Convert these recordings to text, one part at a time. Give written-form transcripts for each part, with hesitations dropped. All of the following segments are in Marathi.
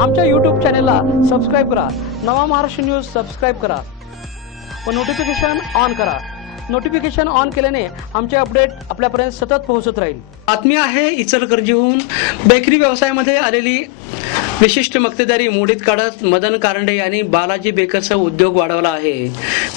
आमच्या YouTube चॅनलला सबस्क्राइब करा। नवा महाराष्ट्र न्यूज सबस्क्राइब करा व नोटिफिकेशन ऑन करा। नोटिफिकेशन ऑन केल्याने आमचे अपडेट आपल्यापर्यंत सतत पोहोचत राहील। बातमी आहे इचलकरंजीहून बेकरी व्यवसायामध्ये आलेली विशिष्ट मक्तेदारी मोडीत काढत मदन कारंडे यांनी बालाजी बेकरचा उद्योग वाढवला आहे।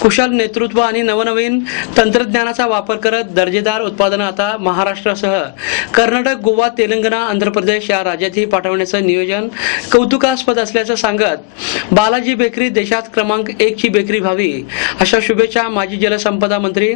कुशल नेतृत्व आणि नवनवीन तंत्रज्ञानाचा वापर करत दर्जेदार उत्पादनं आता महाराष्ट्रासह कर्नाटक, गोवा, तेलंगणा, आंध्र प्रदेश या राज्यातही पाठवण्याचं नियोजन कौतुकास्पद असल्याचं सांगत बालाजी बेकरी देशात क्रमांक 1 ची बेकरी व्हावी अशा शुभेच्छा माजी जलसंपदा मंत्री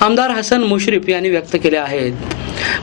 आमदार हसन मुश्रीफ यांनी व्यक्त केल्या आहेत।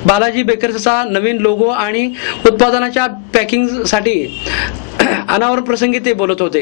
बालाजी बेकर्सचा नवीन लोगो आणि उत्पादनाच्या पॅकिंगसाठी अनावरण प्रसंगी ते बोलत होते।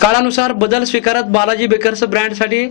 काळानुसार बदल स्वीकारत बालाजी बेकर्स ब्रँडसाठी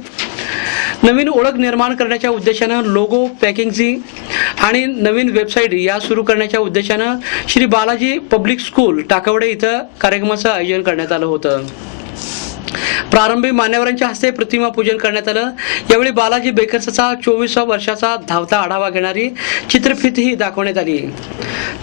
नवीन ओळख निर्माण करण्याच्या उद्देशानं लोगो, पॅकिंगची आणि नवीन वेबसाईट या सुरू करण्याच्या उद्देशानं श्री बालाजी पब्लिक स्कूल टाकवडे इथं कार्यक्रमाचं आयोजन करण्यात आलं होतं। प्रारंभी मान्यवरांच्या हस्ते प्रतिमा पूजन करण्यात आलं। यावेळी बालाजी बेकर्सचा 24व्या वर्षाचा धावता आढावा घेणारी चित्रफितही दाखवण्यात आली।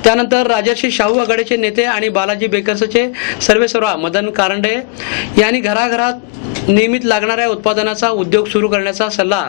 त्यानंतर राजर्षी शाहू आघाडीचे नेते आणि बालाजी बेकर्सचे सर्वेसर्वा मदन कारंडे यांनी घराघरात नियमित लागणाऱ्या उत्पादनाचा उद्योग सुरू करण्याचा सल्ला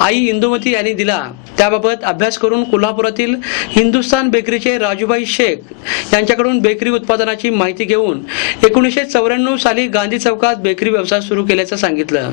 आई इंदुमती यांनी दिला। त्याबाबत अभ्यास करून कोल्हापुरातील हिंदुस्तान बेकरीचे राजूभाई शेख यांच्याकडून बेकरी उत्पादनाची माहिती घेऊन 1994 साली गांधी चौकात बेकरी व्यवसाय सुरू केल्याचं सांगितलं।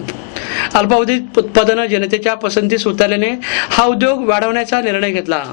अल्पावधीत उत्पादनं जनतेच्या पसंतीस उतरल्याने हा उद्योग वाढवण्याचा निर्णय घेतला।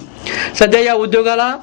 सध्या या उद्योगाला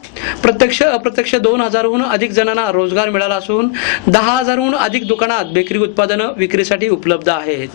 प्रत्यक्ष अप्रत्यक्ष 2000हून अधिक जणांना रोजगार मिळाला असून 10,000हून अधिक दुकानात बेकरी उत्पादनं विक्रीसाठी उपलब्ध आहेत।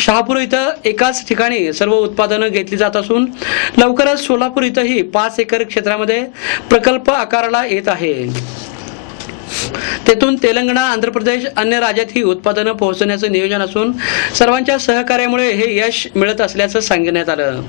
शहापूर इथं एकाच ठिकाणी सर्व उत्पादनं घेतली जात असून लवकरच सोलापूर इथंही 5 एकर क्षेत्रामध्ये प्रकल्प आकाराला येत आहे। तेथून तेलंगणा, आंध्र प्रदेश, अन्य राज्यातही उत्पादनं पोहोचवण्याचं नियोजन असून सर्वांच्या सहकार्यामुळे हे यश मिळत असल्याचं सांगण्यात आलं।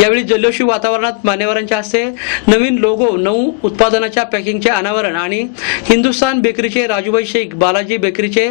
यावेळी जल्लोषी वातावरणात मान्यवरांच्या हस्ते नवीन लोगो, 9 उत्पादनाच्या पॅकिंगचे अनावरण आणि हिंदुस्तान बेकरीचे राजूभाई शेख, बालाजी बेकरीचे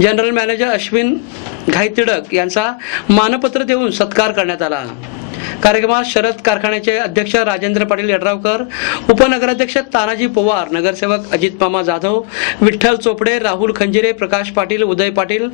जनरल मॅनेजर अश्विन घाईतिडक यांचा मानपत्र देऊन सत्कार करण्यात आला। कार्यक्रमात शरद कारखान्याचे अध्यक्ष राजेंद्र पाटील यड्रावकर, उपनगराध्यक्ष तानाजी पवार, नगरसेवक अजित मामा जाधव, विठ्ठल चोपडे, राहुल खंजिरे, प्रकाश पाटील, उदय पाटील,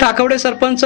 टाकवडे सरपंच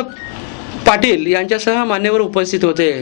पाटील यांच्यासह मान्यवर उपस्थित होते।